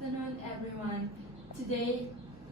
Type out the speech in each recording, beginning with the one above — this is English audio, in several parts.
afternoon, everyone. Today,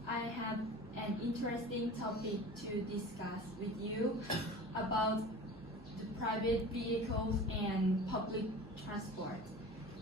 I have an interesting topic to discuss with you about the private vehicles and public transport.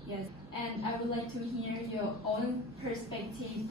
Yes, and I would like to hear your own perspective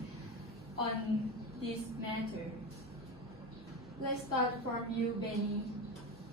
on this matter. Let's start from you, Benny.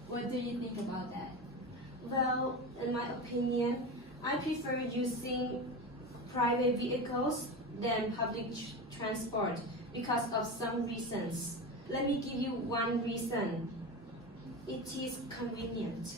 What do you think about that? Well, in my opinion, I prefer using private vehicles than public transport because of some reasons. Let me give you one reason. It is convenient.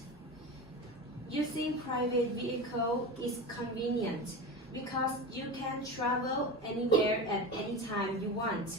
Using private vehicle is convenient because you can travel anywhere at any time you want.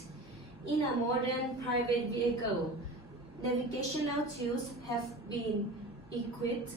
In a modern private vehicle, navigational tools have been equipped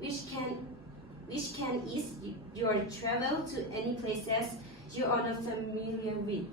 which can ease your travel to any places you are not familiar with.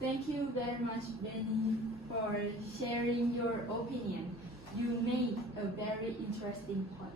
Thank you very much, Benny, for sharing your opinion. You made a very interesting point.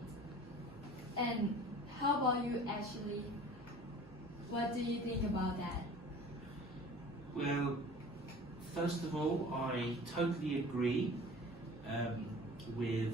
And how about you, Ashley? What do you think about that? Well, first of all, I totally agree with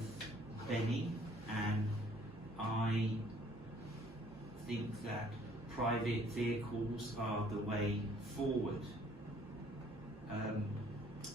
Benny, and I think that private vehicles are the way forward.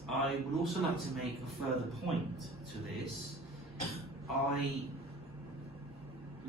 I would also like to make a further point to this. I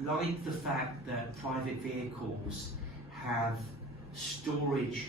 like the fact that private vehicles have storage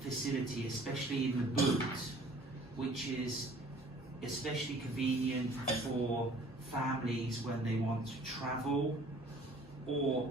facility, especially in the boot, which is especially convenient for families when they want to travel or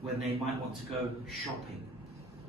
when they might want to go shopping.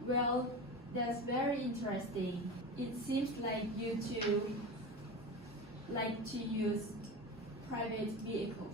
Well, that's very interesting. It seems like you two like to use private vehicles.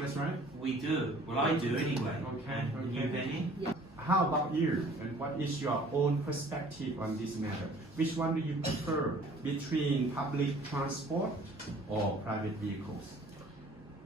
That's right. We do. Well, I do anyway. Okay, And you, okay. Benny? Yeah. How about you? And what is your own perspective on this matter? Which one do you prefer between public transport or private vehicles?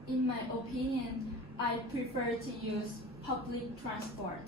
In my opinion, I prefer to use public transport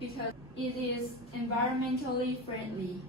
because it is environmentally friendly.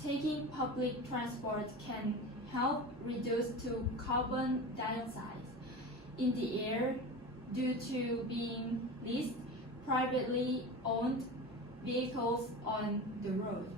Taking public transport can help reduce to carbon dioxide in the air due to being leased privately owned vehicles on the road.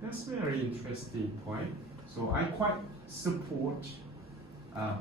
That's a very interesting point. So I quite support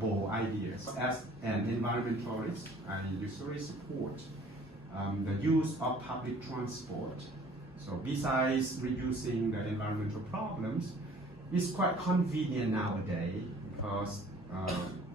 both ideas. As an environmentalist, I usually support the use of public transport. So besides reducing the environmental problems, it's quite convenient nowadays because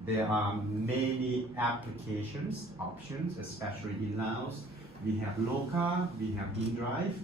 there are many applications, options, especially in Laos. We have Loca, we have InDrive.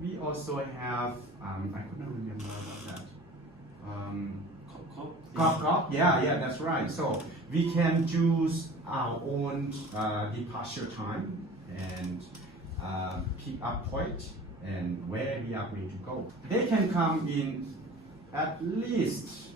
We also have, I couldn't remember about that. Cop, yeah, that's right. So we can choose our own departure time and pick up point and where we are going to go. They can come in at least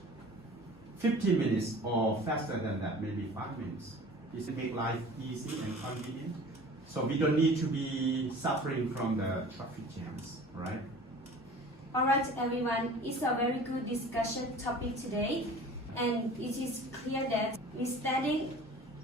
50 minutes or faster than that, maybe 5 minutes. This makes life easy and convenient. So we don't need to be suffering from the traffic jams, right? All right, everyone, it's a very good discussion topic today, and it is clear that we're standing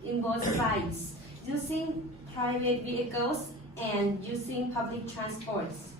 in both sides, using private vehicles and using public transports.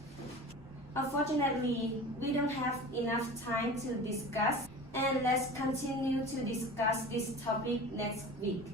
Unfortunately, we don't have enough time to discuss, and let's continue to discuss this topic next week.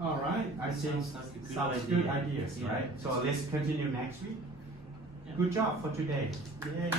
All right, I think sounds good ideas, Yeah. right? So let's continue next week. Yeah. Good job for today. Yay.